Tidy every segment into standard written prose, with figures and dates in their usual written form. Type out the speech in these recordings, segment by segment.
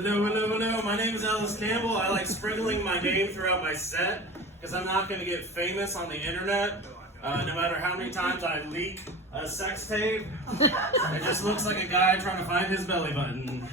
No. My name is Ellis Campbell. I like sprinkling my name throughout my set because I'm not going to get famous on the internet. No matter how many times I leak a sex tape, it just looks like a guy trying to find his belly button.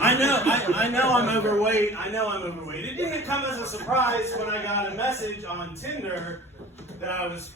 I know I'm overweight. It didn't come as a surprise when I got a message on Tinder that I was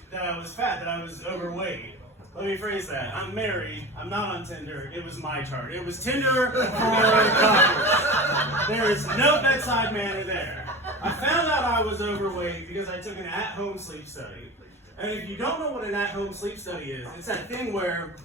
fat, that I was overweight. Let me phrase that. I'm married. I'm not on Tinder. It was my chart. It was Tinder for doctors. There is no bedside manner there. I found out I was overweight because I took an at-home sleep study. And if you don't know what an at-home sleep study is, it's that thing where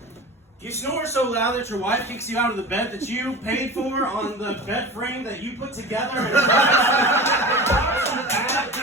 you snore so loud that your wife kicks you out of the bed that you paid for on the bed frame that you put together, and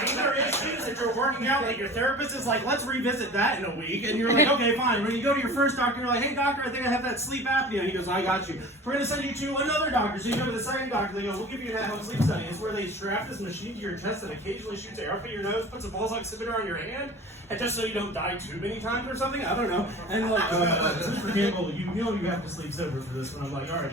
anger issues that you're working out. Like your therapist is like, let's revisit that in a week, and you're like, okay, fine. When you go to your first doctor, you're like, hey doctor, I think I have that sleep apnea. He goes, I got you. We're gonna send you to another doctor. So you go to the second doctor. They go, we'll give you an at-home sleep study. It's where they strap this machine to your chest and occasionally shoots air up at your nose, puts a Balzac oximeter on your hand, and just so you don't die too many times or something. I don't know. And like, Mr. Campbell, you know you have to sleep sober for this one. I'm like, all right,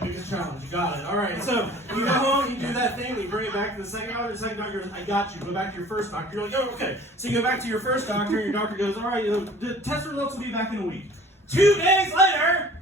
biggest challenge, you got it. All right, so you go home, you do that thing, you bring it back to the second doctor. The second doctor goes, I got you. Go back to your first doctor. You're like, oh, okay. So you go back to your first doctor, and your doctor goes, all right, the test results will be back in a week. 2 days later,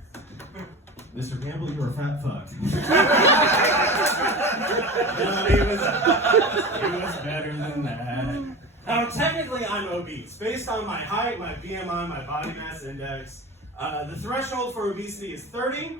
Mr. Campbell, you are a fat fuck. No, he was better than that. Now, technically, I'm obese. Based on my height, my BMI, my body mass index, the threshold for obesity is 30,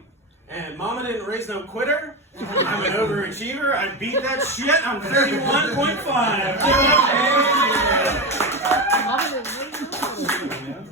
and mama didn't raise no quitter. I'm an overachiever. I beat that shit. I'm 31.5.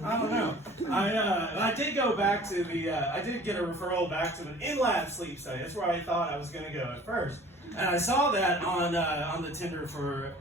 I don't know. I did go back to I did get a referral back to an in-lab sleep study. That's where I thought I was going to go at first. And I saw that on the Tinder for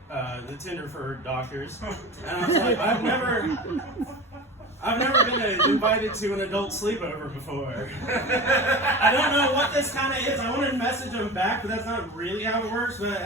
doctors, and I was like, I've never been invited to an adult sleepover before. I don't know what this kind of is. I wanted to message them back, but that's not really how it works. But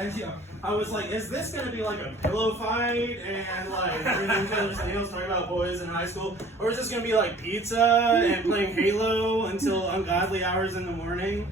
I was like, is this going to be like a pillow fight and like drinking each other's nails, talking about boys in high school, or is this going to be like pizza and playing Halo until ungodly hours in the morning?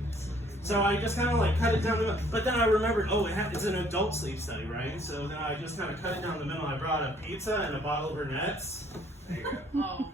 So I just kind of like cut it down the middle. But then I remembered, oh, it's an adult sleep study, right? So then I just kind of cut it down the middle. I brought a pizza and a bottle of Burnett's. There you go.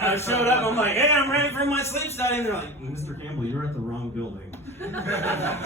I showed up, I'm like, hey, I'm ready for my sleep study. And they're like, Mr. Campbell, you're at the wrong building.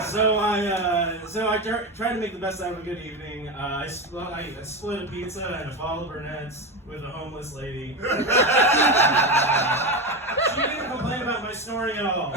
So I tried to make the best out of a good evening. I split a pizza and a bottle of Burnett's with a homeless lady. She didn't complain about my snoring at all.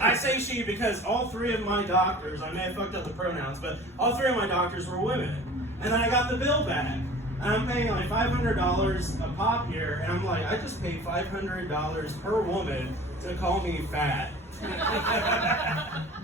I say she because all three of my doctors, I may have fucked up the pronouns, but all three of my doctors were women. And then I got the bill back. And I'm paying like $500 a pop here, and I'm like, I just paid $500 per woman to call me fat.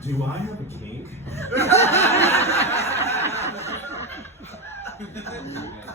Do I have a kink?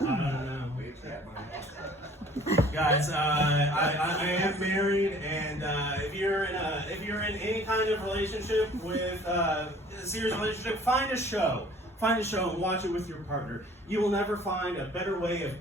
I don't know. Guys, I am married, and if you're in any kind of relationship with a serious relationship, find a show. Find a show and watch it with your partner. You will never find a better way of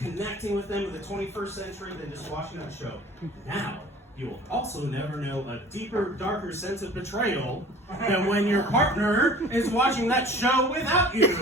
connecting with them in the 21st century than just watching that show. Now, you will also never know a deeper, darker sense of betrayal than when your partner is watching that show without you.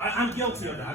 I'm guilty of that.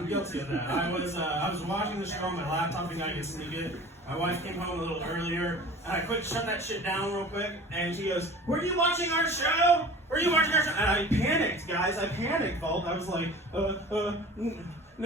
I was watching the show on my laptop and I could sneak it. My wife came home a little earlier, and I shut that shit down real quick, and she goes, were you watching our show? Were you watching our show? And I panicked, guys. I panicked, Vault. I was like, no,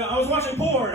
I was watching porn.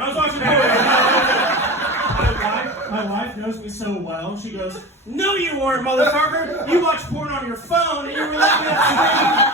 My wife knows me so well. She goes, no, you weren't, motherfucker. You watch porn on your phone, and you were looking at